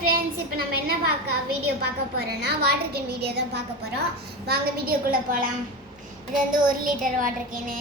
Friends, இப்போ நம்ம என்ன வீடியோ பார்க்க போறோம்னா வாட்டர் கேன் வீடியோ தான் பார்க்க போறோம். வாங்க வீடியோக்குள்ள போலாம். இது வந்து 1 லிட்டர் வாட்டர் கேனு,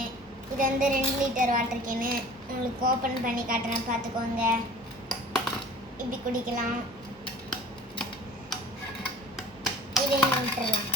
இது வந்து 2 லிட்டர் வாட்டர் கேனு. உங்களுக்கு ஓப்பன் பண்ணி காட்டுறேன், பார்த்துக்கோங்க. இப்படி குடிக்கலாம். இதை விட்டுறலாம்.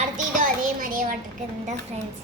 அடுத்து இதோ அதே மாதிரியே வாட்டர் கேன் தான் ஃப்ரெண்ட்ஸ்.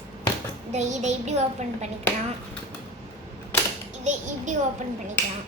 இதை இப்படி ஓப்பன் பண்ணிக்கலாம். இதை இப்படி ஓப்பன் பண்ணிக்கலாம்.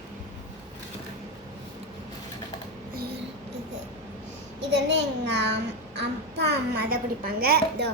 இது வந்து எங்கள் அப்பா அம்மா தான் குடிப்பாங்க. இதோ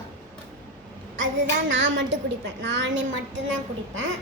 அதுதான் நான் மட்டும் குடிப்பேன். நானே மட்டும்தான் குடிப்பேன்.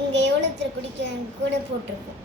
இங்கே எவ்வளோ குடிக்க கூட போட்டிருக்கோம்.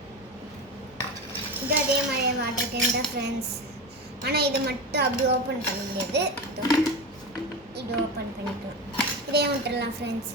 இது அதே மாதிரி வாட்டர் கேன் தான் ஃப்ரெண்ட்ஸ். ஆனால் இதை மட்டும் அப்படி ஓப்பன் பண்ண முடியாது. இது ஓப்பன் பண்ணிட்டோம். இதையும் விட்டுடலாம் ஃப்ரெண்ட்ஸ்.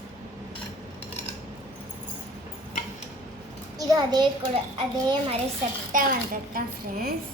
இது அதே மாதிரி செட்டாக வந்தது தான் ஃப்ரெண்ட்ஸ்.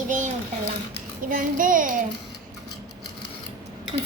இதையும் விட்டுடலாம். இது வந்து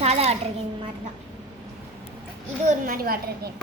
சாதா வாட்டர் கேன் மாதிரி தான். இது ஒரு மாதிரி வாட்டர் கேன்.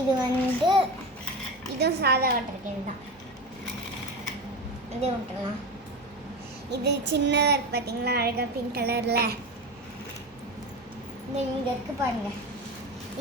இது வந்து இதுவும் சாதா வாட்டர் கேன் தான். இதை விட்டுடலாம். இது சின்னதாக இருக்கு பார்த்தீங்களா, அழகாக பிங்க் கலரில். இங்கே இருக்கு பாருங்கள்.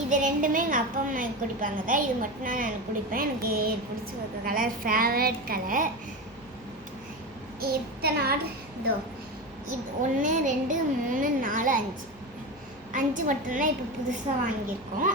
இது ரெண்டுமே எங்கள் அப்பா அம்மா குடிப்பாங்க தான். இது மட்டும் நான் குடிப்பேன். எனக்கு பிடிச்ச ஒரு கலர், ஃபேவரட் கலர். இத்தனை ஆர்டர் இதோ இது 1 2 3 4 5 மட்டும்தான் இப்போ புதுசாக வாங்கியிருக்கோம்.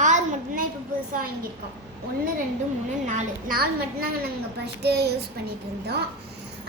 6 மட்டும்தான் இப்போ புதுசாக வாங்கியிருக்கோம். 1 2 3 4 மட்டும்தாங்க நாங்கள் ஃபஸ்ட்டு யூஸ் பண்ணிகிட்டு இருந்தோம்.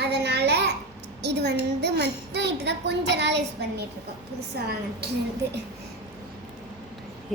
அதனால் இது வந்து மட்டும் இப்போ தான் கொஞ்ச நாள் யூஸ் பண்ணிகிட்ருக்கோம் புதுசாக வாங்கினதுலேருந்து.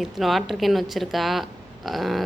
இத்தனை வாட்டர் கேன் வச்சுருக்கா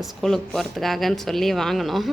ஸ்கூலுக்கு போகிறதுக்காகன்னு சொல்லி வாங்கினோம்.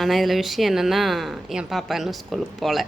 ஆனால் இதில் விஷயம் என்னென்னா, என் பாப்பா இன்னும் ஸ்கூலுக்கு போகல.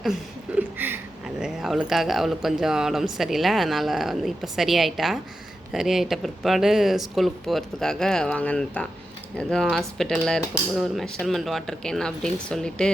அது அவளுக்கு கொஞ்சம் உடம்பு சரியில்லை. அதனால் வந்து இப்போ சரியாயிட்ட பிற்பாடு ஸ்கூலுக்கு போகிறதுக்காக வாங்கினது தான். எதுவும் ஹாஸ்பிட்டலில் இருக்கும்போது ஒரு மெஷர்மெண்ட் வாட்டர் கேன் அப்படின்னு சொல்லிட்டு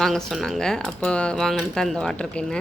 வாங்க சொன்னாங்க. அப்போ வாங்கினது தான் இந்த வாட்டர் கேனு.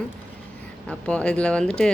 அப்போது இதில் வந்துட்டு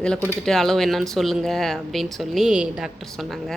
இதில் கொடுத்துட்டு அளவு என்னன்னு சொல்லுங்கள் அப்படின்னு சொல்லி டாக்டர் சொன்னாங்க.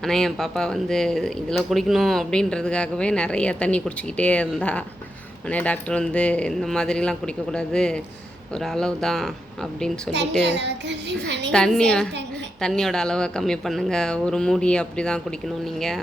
ஆனால் என் பாப்பா வந்து இதில் குடிக்கணும் அப்படின்றதுக்காகவே நிறைய தண்ணி குடிச்சிக்கிட்டே இருந்தா. ஆனால் டாக்டர் வந்து இந்த மாதிரிலாம் குடிக்கக்கூடாது, ஒரு அளவு தான் அப்படின்னு சொல்லிட்டு தண்ணியோட அளவை கம்மி பண்ணுங்கள், ஒரு மூடி அப்படி தான் குடிக்கணும், நீங்கள்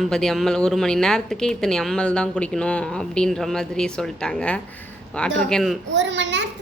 50 ml 1 மணி நேரத்துக்கே இத்தனை ml தான் குடிக்கணும் அப்படின்ற மாதிரி சொல்லிட்டாங்க. வாட்டர் கேன் 1 மணி நேரத்துக்கு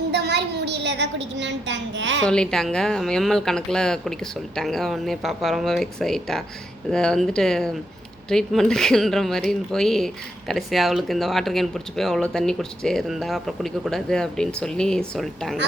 இந்த மாதிரி மூடியில் தான் குடிக்கணும்ட்டாங்க சொல்லிட்டாங்க. எம்எல் கணக்கில் குடிக்க சொல்லிட்டாங்க. உடனே பாப்பா ரொம்ப வெக்ஸ் ஆகிட்டா. இதை வந்துட்டு ட்ரீட்மெண்ட்டுக்குன்ற மாதிரின்னு போய் கடைசியாக அவளுக்கு இந்த வாட்டர் கேன் பிடிச்சி போய் அவ்வளோ தண்ணி குடிச்சிட்டே இருந்தா. அப்புறம் குடிக்கக்கூடாது அப்படின்னு சொல்லிட்டாங்க.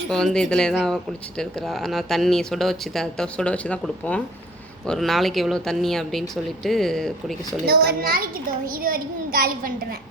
இப்போ வந்து இதில் தான் அவள் குடிச்சிட்டு இருக்கிறா. ஆனால் தண்ணி சுட வச்சு தான் கொடுப்போம். ஒரு நாளைக்கு எவ்வளோ தண்ணி அப்படின்னு சொல்லிட்டு குடிக்க சொல்லியிருக்காங்க. ஒரு நாளைக்கு இது வரைக்கும் காலி பண்ணுறேன்.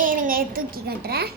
ஏங்க தூக்கி காட்டுறேன்.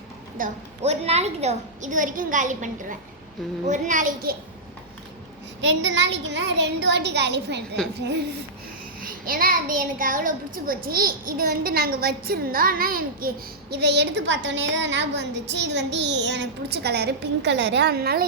ஒரு நாளைக்கு இது வரைக்கும் காலி பண்ணுறேன். ஒரு நாளைக்கு 2 நாளைக்குன்னா 2 வாட்டி காலி பண்ணுறேன். ஏன்னா அது எனக்கு அவ்வளோ பிடிச்சி போச்சு. இது வந்து நாங்கள் வச்சுருந்தோம். ஆனால் எனக்கு இதை எடுத்து பார்த்தோன்னே தான் ஞாபகம் வந்துச்சு. இது வந்து எனக்கு பிடிச்ச கலரு, பிங்க் கலரு. அதனால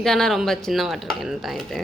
இதானா ரொம்ப சின்ன வாட்டர் கேன் தான் இது.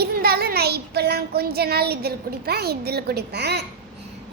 இருந்தாலும் நான் இப்போல்லாம் கொஞ்ச நாள் இதில் குடிப்பேன்.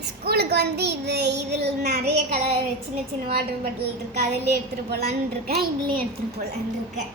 ஸ்கூலுக்கு வந்து இதில் நிறைய கலர் சின்ன வாட்டர் பாட்டில் இருக்குது. அதிலே எடுத்துகிட்டு போகலான்னு இருக்கேன். இதுலேயும் எடுத்துகிட்டு போகலான்னு இருக்கேன்.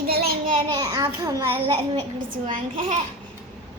இதெல்லாம் எங்கள் அப்பா அம்மா எல்லாருமே குடிச்சுவாங்க.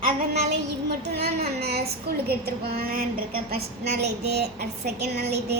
அதனால் இது மட்டும்தான் நான் ஸ்கூலுக்கு எடுத்துகிட்டு போவேன்னு இருக்கேன். ஃபஸ்ட் நாள் இது, அடுத்த செகண்ட் நாள் இது,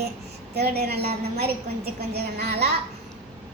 தேர்டு நாள், அந்த மாதிரி கொஞ்சம் நாளாக.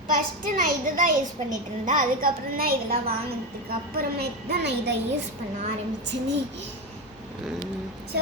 ஃபஸ்ட்டு நான் இதை தான் யூஸ் பண்ணிகிட்டு இருந்தேன். அதுக்கப்புறம் தான் இதெல்லாம் வாங்கினதுக்கு அப்புறமே தான் நான் இதை யூஸ் பண்ண ஆரம்பிச்சேனே.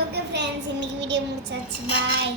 ஓகே ஃப்ரெண்ட்ஸ், இன்றைக்கி வீடியோ முடிச்சாச்சு. பாய்,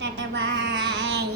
டாட்டா, பாய்.